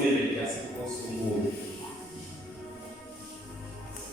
pfumeli ya siku ro sungula.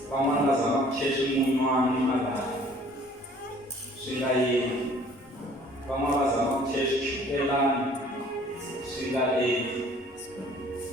Van'wana va za va chexe mun'wana malahla swi nga yeni. Van'wana va za va chexe chukelani swi nga endli.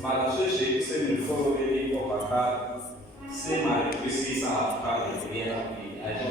Mara sweswi se mi tolovele yi koka karhi se ma ri twisisa karhi hi vuya kwihi a hi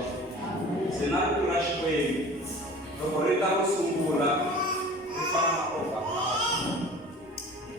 se na rito ra Xikwembu loko ri ta ku sungula ri fana na koka karhi.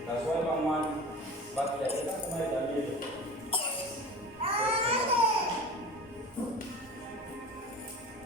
That's why van'wana va tirhela ku ma yi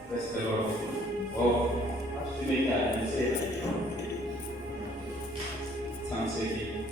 Praise the Lord. Oh, to make that and say that. Sounds good.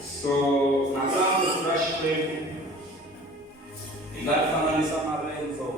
So, nasangu kurashi kwetu ingalifananisa na Renzo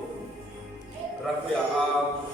raku ya Abu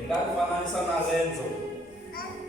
ingalifananisa na Renzo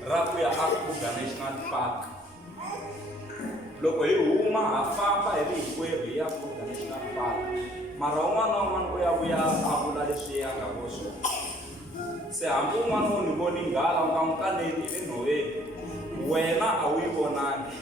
raku ya Akuga National Park. Loko hi huma ha famba hi ri hinkwerhu hi ya Kruger National Park, mara un'wana na un'wana u ya vuya a vula leswi ya nga vo swona. Se hambi un'wana wo ni voni nghala u nga n'wi kaneti hi le nhoveni, wena a wu yi vonangi.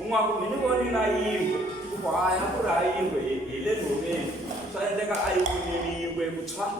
Un'wana mi ni voni na yingwe u ku haya ku ri ha yingwe hi le nhoveni swa endleka a yi vonile yingwe ku tshwa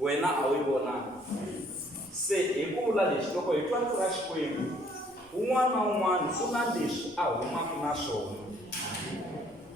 wena a wu yi vonangi. Se hi ku vula lexi loko hi twa ku ra Xikwembu un'wana na un'wana ku na leswi a humaka na swona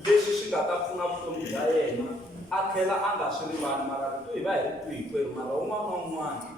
leswi swi nga ta pfuna vutomi bya yena a tlhela a nga swi rivali. Mara rito hi va hi ri twihikwerhu, mara un'wana na un'wana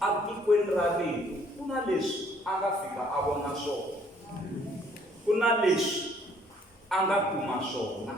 a tikweni ra rito ku na leswi a nga fika a vona swona, ku na leswi a nga kuma swona.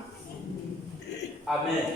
Amen.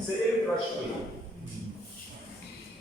Se i rito ra Xikwembu.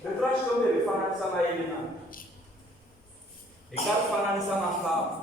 Rito ra Xikwembu ri fananisa na yini na? Hi nga ri fananisa na hlampfi.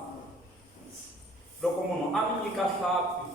Loko munhu a mi nyika hlampfi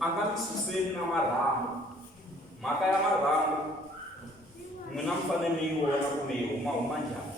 a nga mi suseli na marhambu. Mhaka ya marhambu n'wina mi fanele mi yi vona ku mi yi huma njhani.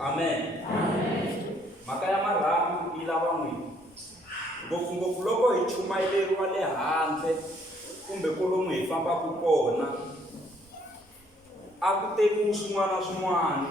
Amen. Mhaka ya marhambu yi lava n'wina ngopfungopfu loko hi chumayeleriwa le handle kumbe kolomu hi fambaka kona a ku tekiwi swin'wana na swin'wana.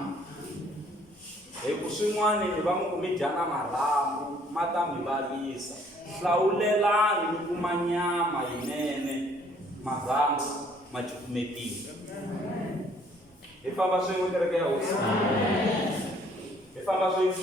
Hi ku swin'wana ni va mu mi dya na marhambu ma ta mi vavisa. Hlawulelani mi kuma nyama yinene, marhambu ma cukumetiwa. Hi famba swin'we kereke ya hosi. Hi famba swin'we.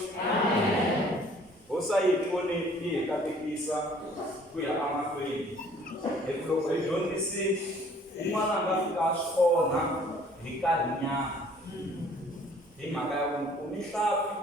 Hosi yi pfune yi hi katekisa ku ya emahlweni. Hi ku loko hi dyondzisile un'wana a nga fika a swi onha hi nkarhinyana. Hi mhaka ya ku kumi hlampfi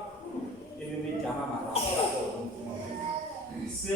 ivi mi dya na marhambu ya kona, se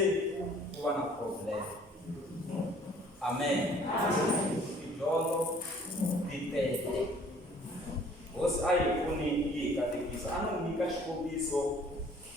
ku va na problem. Amen. Tidyondzo ti tele. Hosi a hi pfuni yi hi katekisa, a ni nyika xikombiso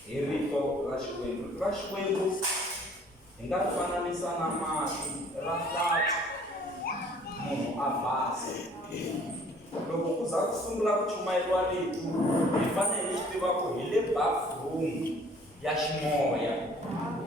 hi rito ra Xikwembu. Rito ra Xikwembu hi nga ri fananisa na mati ra hlantswa munhu a basa. Loko ku za ku sungula ku chumayeriwa letu hi fanele hi tiva ku hi le bathroom ya ximoya.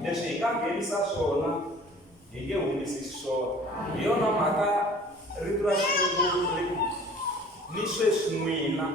Leswi hi nga nghenisa swona hi nge humesi swona. Hi yona mhaka rito ra Xikwembu ri ku ni sweswi n'wina,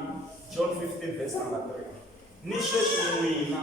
John 15 verse number 3, ni sweswi n'wina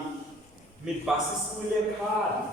mi basisiwile khale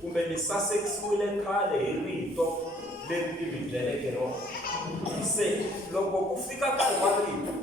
kumbe mi sasekisiwile khale hi rito leri ti mi byeleke rona. Se loko ku fika nkarhi wa rito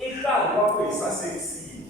i nkarhi wa ku hi sasekisiwa,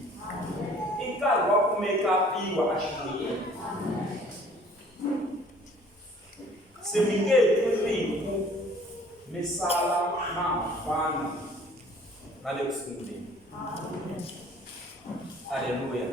i nkarhi wa ku mekapiwa a ximoyeni. Se mi nge rito mi sala na hambana na le kusunguleni. Haleluya.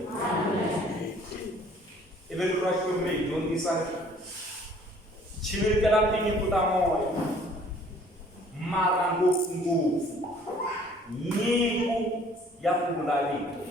Ivi rito ra Xikwembu ri hi dyondzisa chivirikela tinyimpi ta moya, mara ngopfungopfu nyimpi ya ku vula rito.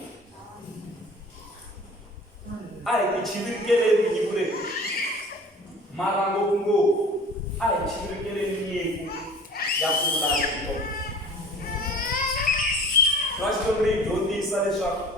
A hi ti chivirikeleni nyimpi leti, mara ngopfungopfu a hi chivirikeleni nyimpi ya ku vula rito. Ra Xikwembu ri hi dyondzisa leswaku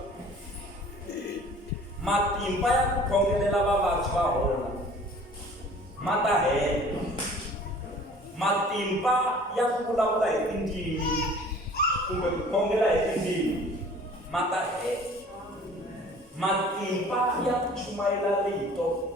matimba ya ku khongelela vavabyi va hola ma ta hela. Matimba ya ku vulavula hi tindzimi matahe, matimba ya kuchumaila rito,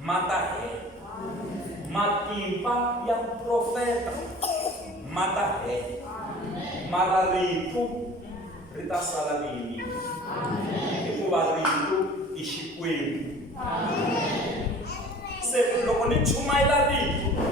matahe, matimba ya profeta, matahe, mararitu ritasala nini, hikuva rito ixikwembu. Se loko ni chumaila rito,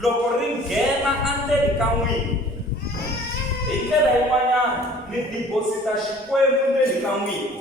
loko ri nghena endzeni ka n'wina, hi ndlela yin'wanyana ni deposita xikwembu endzeni ka n'wina.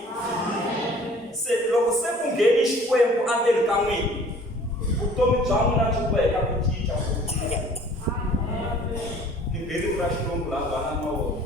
Se loko se ku ngheni xikwembu endzeni ka n'wina, vutomi bya n'wina byi boheka ku cinca ku tika. Ni beri ra xilungu laha bana na wona.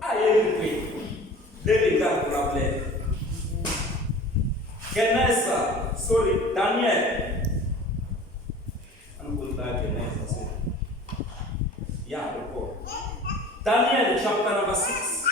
A hi ri kwihi leri nga vulavuleka. Daniel. Daniel chapter number 6.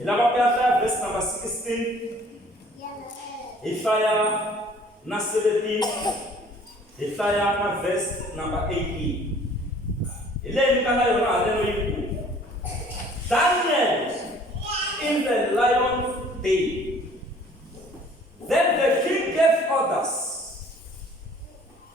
Ilabapia verse number 16. Isaiah na 17. Isaiah na verse number 18. Ile nikana yona aleno yiku. Daniel in the lion's den. Then the king gave orders,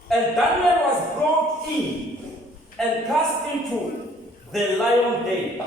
and Daniel was brought in and cast into the lion den.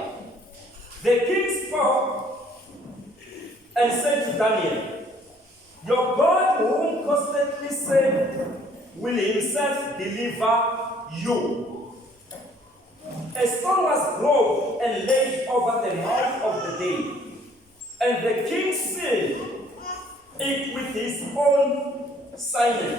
The king spoke and said to Daniel, "Your God, whom constantly saved, will himself deliver you." A stone was rolled and laid over the mouth of the den, and the king sealed it with his own signet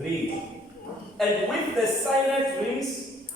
ring, and with the signet rings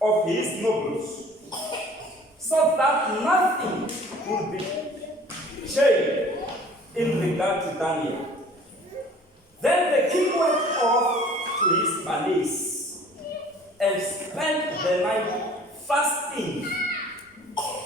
of his nobles, so that nothing would be changed in regard to Daniel. Then the king went off to his palace and spent the night fasting,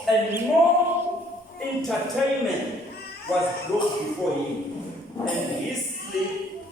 and no entertainment was brought before him, and his sleep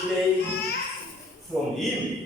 fled from him.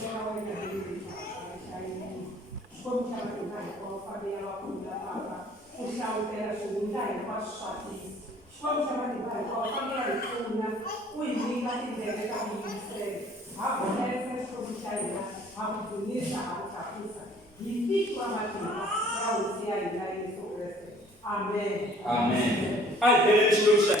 Amen. Amen. I believe solution.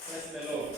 Praise the Lord.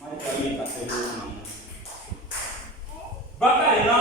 My family has a room. Baka ina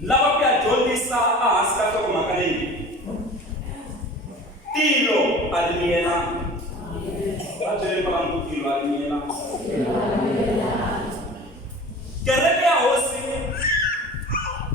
lava pia jolisa aska to makaleni. Tilo alimiena. Ajere palangu tilo alimiena. Kereke hosi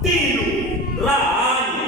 tilo rahani.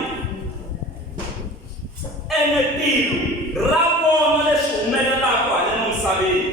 Ene tilo ramo na shumele la kwa neno msabiri.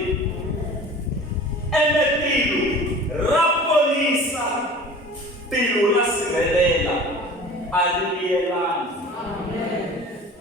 Ene tilo rapolisa tilo la sirelela alimiena. Amen.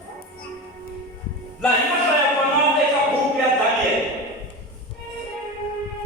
La imata ya kwanza eka buku ya Daniel.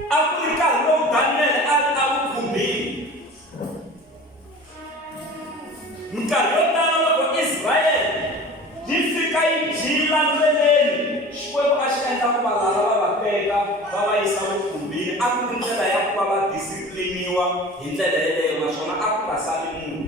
Afrika lo Daniel al abukumbi. khomiwa hi ndlela yeleyo naswona a ku nga sali munhu.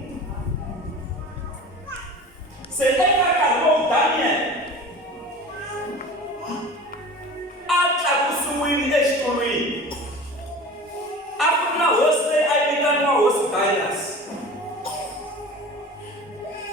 Se eka nkarhi lowu Daniel a tlakusiwile exitulwini, a ku na hosi leyi a yi vitaniwa hosi Darius.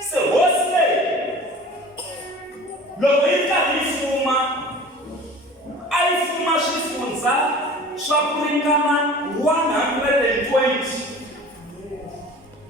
Se hosi leyi loko yi karhi yi fuma, a yi fuma swifundza swa ku ringana 120.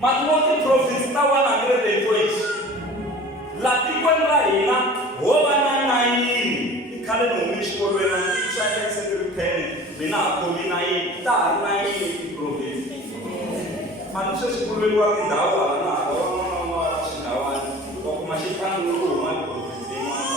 Matiwo ti-province ta 120. Laha tikweni ra hina ho va na 9. Khale ni hume xikolweni swa sekretary mina a khomi 9 ta ha ri 9 ti-province. A ni swe xikolweni wa tindhawu hala na hala wan'wana wa xindhawani wa kuma xitlangu loko huma province yin'wana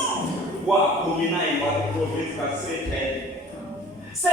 wa ha khomi 9 wa ti-province kasi se 10. Se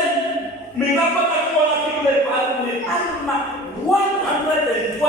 mi nga kota ku vona tiko leri bali a ri na 120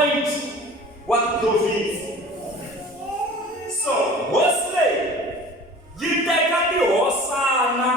wa ti-province. So hosi leyi yi teka tihosana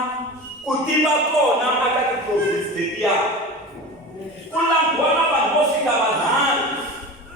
ku tiva kona aka ti-province letiya. Ku languwa na vanhu vo fika vanharhu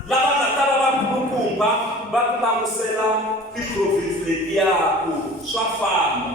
lava nga ta va vakulukumba va ku langutisela ti-province letiya ku swa famba.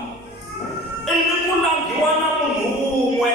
Ivi ku langiwa na munhu wun'we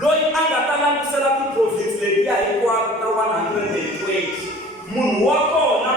loyi a nga ta langutisela ti-province letiya hinkwato ta 120. Munhu wa kona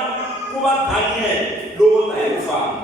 ku va Daniel lowo ta hi ku famba.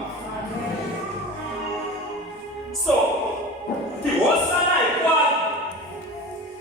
So tihosana hinkwato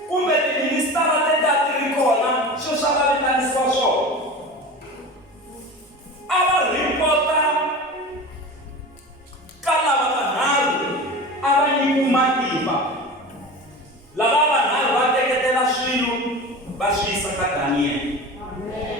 kumbe tiministara leti a ti ri kona xo swa va vitanisiwa swona a va ripota ka lava vanharhu a va nyikiwa matimba. Lava vanharhu va teketela swilo va swi yisa ka Daniel.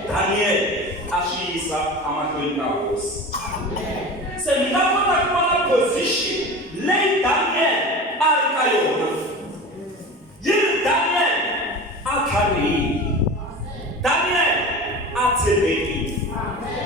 Daniel a swi yisa emahlweni ka hosi. Se mi nga kota ku vona position leyi Daniel a ri ka yona. Yi ri Daniel a tlharihile, Daniel a tshembekile,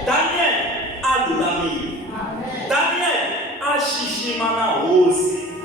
Daniel a lulamile, Daniel a xixima na hosi,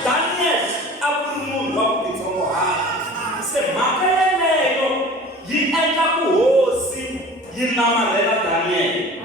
Daniel a ku ri munhu wa ku titsongahata. Se mhaka yeleyo yi endla ku hosi yi namarhela Daniel,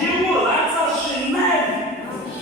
yi n'wi rhandza swinene,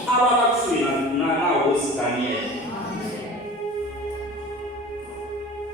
a va va kusuhi na hosi Daniel.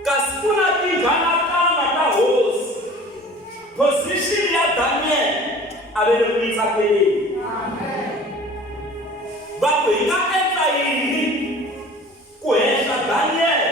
Kasi ku na tinghanakana ta hosi, position ya Daniel a ve le ku yi tsakeleni. Va ku hi nga endla yini ku hehla Daniel?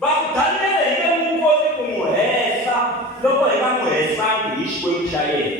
Va ku Daniel hi nge n'wi koti ku n'wi hehla loko hi nga n'wi hehlangi hi xikwembu xa yena.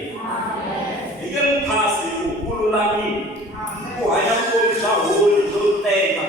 Hi nge n'wi phasi ku lulamile, ku hanya vutomi bya holi byo tenga,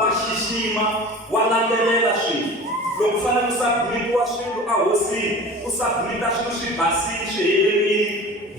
wa xixima, wa landzelela swilo. Loko ku fanele ku submitiwa swilo a hosini, ku submita swilo swi basile swi helerile.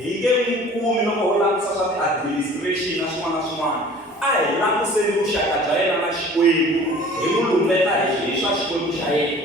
Hi nge n'wi kumi loko ho langutisa swa ti-administration na swin'wana na swin'wana. A hi langutiseni vuxaka bya yena na xikwembu, hi n'wi lumbeta hi swa xikwembu xa yena.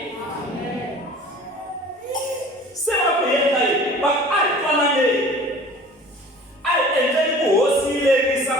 Se va ku endla yini? Va a hi twananeni, a hi endleni ku hosi yi lerisa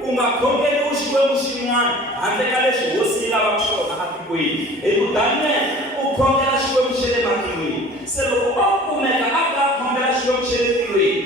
ku nga khongeriwi xikwembu xin'wana handle ka leswi hosi yi lavaka swona atikweni. Hi ku Daniel u khongela xikwembu xa le matilweni. Se loko a kumeka a ka khongela xikwembu xa le tilweni,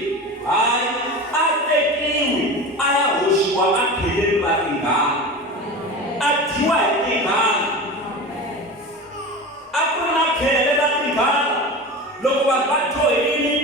hayi a tekiwi a ya hoxiwa a kheleni va tingana, a dyiwa hi tingana. A ku ri na khele la tingana. Loko vanhu va dyohile,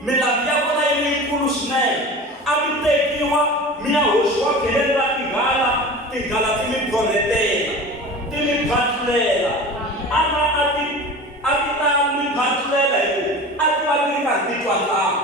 milawu ya vona yi ri yikulu swinene, a mi tekiwa mi ya hoxiwa kheleni ra tinghala, tinghala ti mi khonetela, ti mi phatulela. A ti ta mi phatulela hi ku a ti va ti ri karhi ti twa ndlala.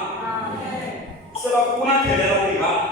Se va ku na khele ra tinghala.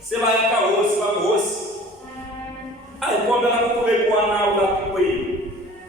Se va ya ka hosi va ku hosi, a hi kombela ku vekiwa nawu la tikweni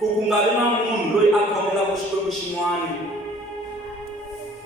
ku nga vi na munhu loyi a khongelaka xikwembu xin'wana.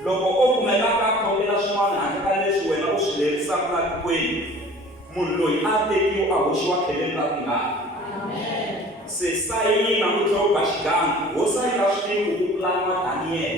Loko o kumeka a khongela swin'wana handle ka leswi wena u swi lerisaka la tikweni, munhu loyi a tekiwa a hoxiwa kheleni ra tingana. Se sayina u tlhela u ba xigangu, hosi a yi nga swi tivi ku pulaniwa Daniel.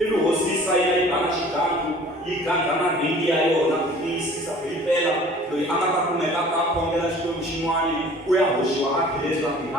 Ivi hosi yi sayina yi ba na xigangu, yi ganga na ringi ya yona ku tiyisisa ku himpela loyi a nga ta kumeka a khongela xikwembu xin'wana u ya hoxiwa a kheleni ra tingana.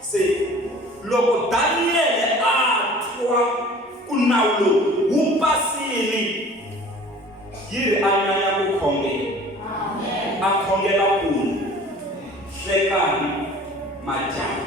Se loko Daniel a thwa ku nawu lowu wu pasile yiri anyanya ku khongela a khongela kunhu hlekani majani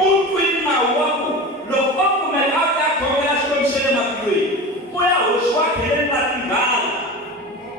untwini nawu wa ku loko va kumeka a ta khongela xikwembu xa le matilweni u ya hoxiwa kheleni la tinghala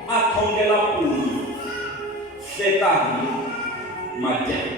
a khongela kunhu hlekani majani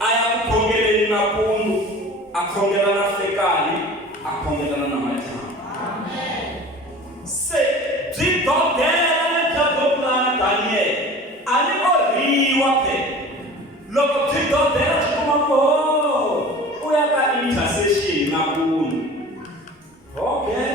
a ya ku khongeleni na kunhu a khongela na hlekani a khongela na majani se byi dodela lebya byo pulana Daniel a ni orhiwa phe loko byi dodela byi kuma ku u ya ka intercession na kunhu okay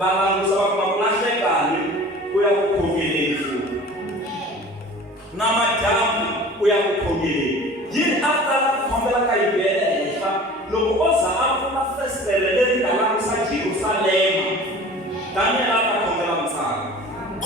va langusa va kuma ku na hlekani u ya ku khongeleni futhi na madyambu u ya ku khongeleni yini a tala ku khongela ka yivele henhla loko o za a pfuna festere leri nga langusa Jerusalema Daniel a ta khongela misava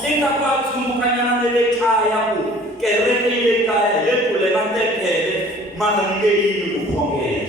i nga va tsumbukanyana na le kaya ku kereke yi le kaya le kule na tempele mana ni nge yini ku khongela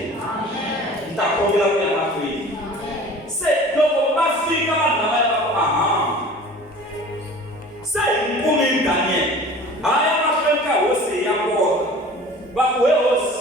ni ta khongela ku ya mahlweni se loko va fika vanhu lava ya ku aha se hi kumeni Daniel haya mahlweni ka hosi ya kona va ku he hosi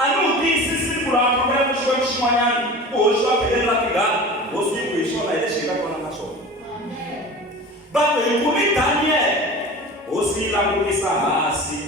a ni wu tiyisisi ku laha khongela ku xikwembu xin'wanyana ku hoxiwa kheleni ra tinghala hosi yi ku hi xona hi lexi hi nga kona na xona va ku hi kumi Daniel hosi yi langutisa hansi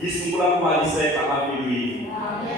yi sungula ku vaviseka embilwini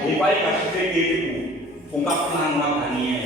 hikuva yi nga swi hleketi ku nga pulaniwa Daniel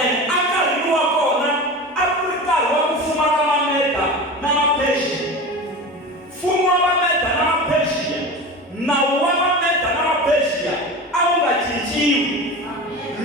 and a nkarhini wa kona a ku ri nkarhi wa ku fuma ka Mameda na Mapersia mfumo wa Mameda na Mapersia nawu wa Mameda na Mapersia a wu nga cinciwi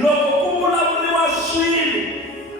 loko ku vulavuriwa swilo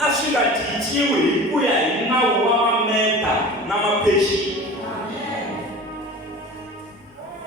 a swi nga cinciwi hi ku ya hi nawu wa Mameda na Mapersia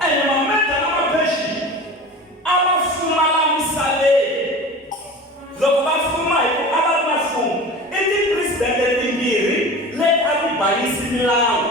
ene Mameda na Mapersia a va fuma la misaveni loko va fuma hi ku a va ri na mfumo i tipresidente timbirhi leti a ti balisi milawu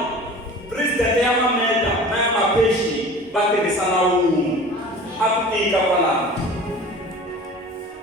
presidente ya Mameda na ya Mapersia va tirhisana wun'we a ku tika kwalaho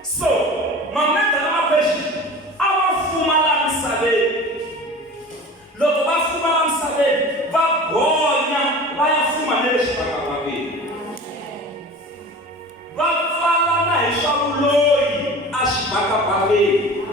so Mameda na Mapersia a va fuma la misaveni loko va fuma la misaveni va gonya va ya fuma na le xibakabakeni va pfalana hi swa vuloyi a xibakabakeni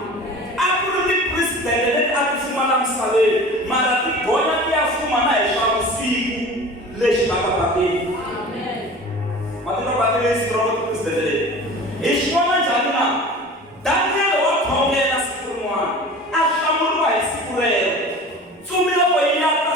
a ku ri tipresidente leti a ti fuma la misaveni mara ti gonya ti ya fuma na hi swa vusiku le xibakabakeni matiko va ti le strong tipresidente leti hi xivona njhani na Daniel wa khongela siku rin'wana a hlamuriwa hi siku rero tsumi loko yi yata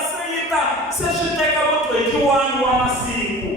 se swi teka vo 21 wa masiku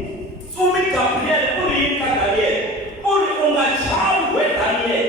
tsumi Gabriel u ri yini ka Daniel u ri u nga chavi we Daniel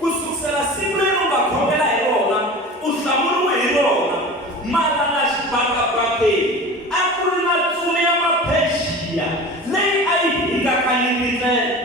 ku sukusela siku leri u nga khongela hi rona u hlamuriwe hi rona mara na xibakabakeni a ku ri na tsumi ya Mapersia leyi a yi hingakanyini ndlela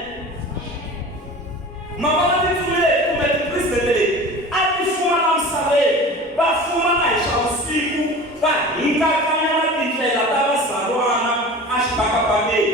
mavona titsumi leti kumbe tipresidente leti a ti fuma na misaveni va fuma na hi swa vusiku va hingakanya na tindlela ta vazalwana a xibakabakeni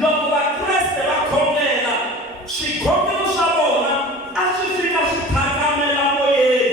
loko vakreste va khongela swikhongelo swa vona a swi fika swi thakamela moyeni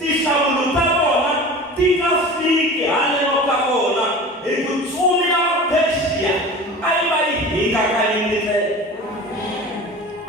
tinhlamulo ta vona ti nga fiki haleno ka vona hi ku tsumi ya Mapersia a yi va yi hingakanyini ndlela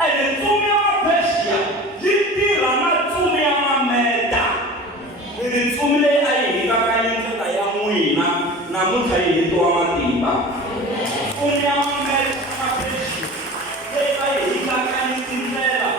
ene tsumi ya Mapersia yi tirha na tsumi ya Mameda ene tsumi leyi a yi hingakanyini ndlela ya n'wina namuntlha yi hetiwa matimba tsumi ya Mameda na Mapersia leyi a yi hingakanyini ndlela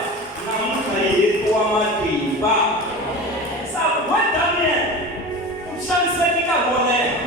namuntlha yi hetiwa matimba sabu we Daniel ku xaniseki ka wo leha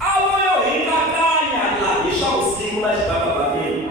a vo yo hingakanya laha hi swa vusiku la xibakabakeni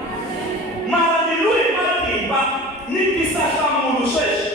mara ni lui matimba ni tisa hlamulu sweswi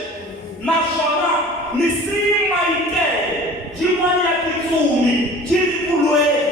naswona ni sima yikele yin'wana ya titsumi yi ri kulweni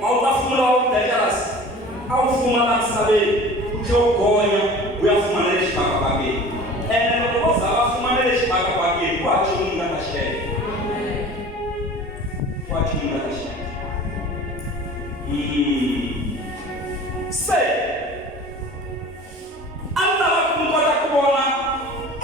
ma wu ta fumula wa dangerous a wu fuma la misaveni u tlhe u gonya u ya fuma na le xibakabakeni ene loko vo za va fuma na le xibakabakeni ku hachi u nga ta xela ku hachi u nga ta xela se a ta va ku kota ku vona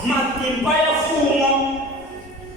matimba ya mfumo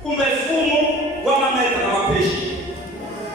kumbe mfumo wa mameta na mapexi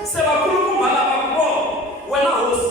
se vakulukumba lava ku vona wena hosi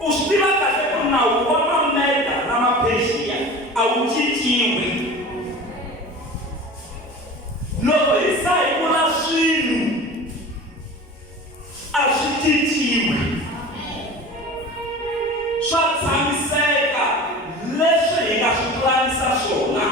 u swi tiva kahle ku nawu wa mameta na mapexi a wu cinciwi loko hi sa hi vula swilo a swi cinciwi swa tshamiseka leswi hi nga swi pulanisa swona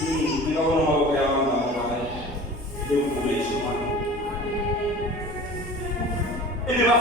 ni nga vona mavoko ya vanhu lava le ku kumeni swin'wana ivi va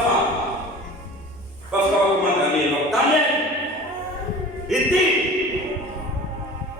fika va kuma Daniel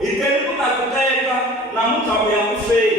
hi tele ku ta ku teka namuntlha ku ya ku feyi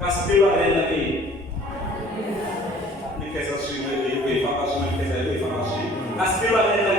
kasi tilo a endla ni khensa swin'we hi famba swin'we ni khensa hi famba swin'we kasi tilo a endla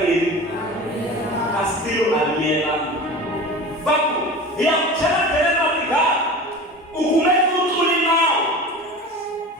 kasi tilo a miyelana va ku hi ya ku chela tele na tigara u kumeke u tluli nawu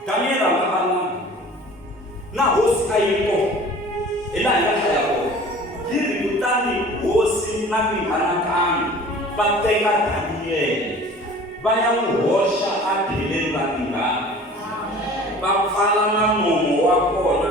Daniel a nga alanga na hosi a yi kona hi laha hi nga hlaya kona yi ri kutani hosi na minghanakani va teka Daniel va ya n'wi hoxa atheleni ra tingana va pfala na nomo wa kona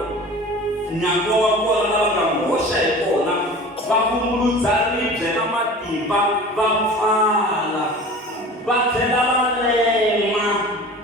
nyako wa kona lava nga n'wi hoxa hi kona va kunguludza ribye na matimba va pfala va tlhela va lema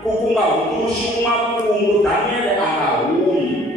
ku nga hunduxi makungu Daniel a nga humi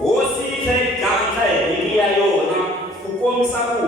hosi yi tlhe yi gandla hi ringi ya yona ku kombisa ku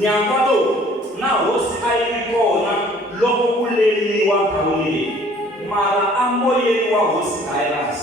nyangwa lowu na hosi a yi ri kona loko ku leliwa ndhawini leyi mara a moyeni wa hosi Cyrus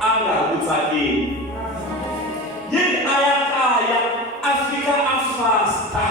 a nga ku tsakeli yini a ya kaya a fika a fasta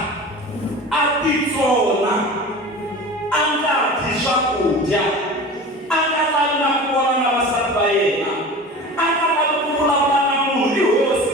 a titsona a nga dyi swakudya a nga lavi na ku vona na vasati va yena a nga lavi ku vulavula na munhu hi hosi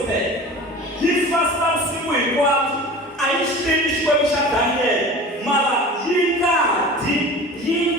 yi fasta vusiku hinkwabyo a yi xi tivi xikwembu xa Daniel mara yi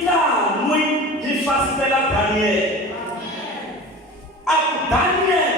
nga nwi yi fasitela Daniel a ku Daniel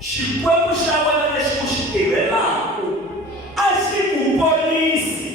xikwembu xa wena lexi ku xi tirhelaka a xi ku ponisi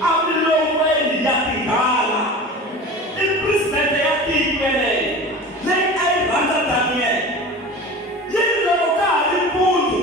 a milon'weni ya tinghala i presidente ya tiko yeleyo leyi a yi rhandza Daniel yini loko ka ha ri mpundzu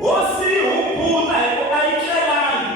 hosi yi hubuta hi ku a yi tlelangi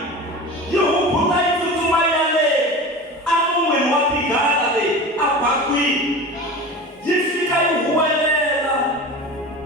yi hubuta yi tsutsuma yale a mun'wini wa tinghala leyi a bakwini yi fika yi huwelela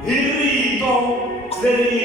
hi rito leri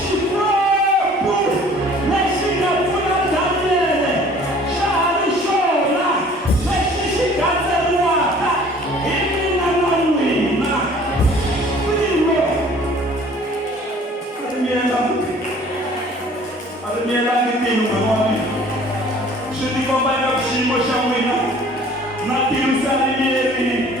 naquilo se aliviere,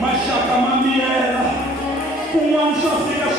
mashaka mambiela, com um chofre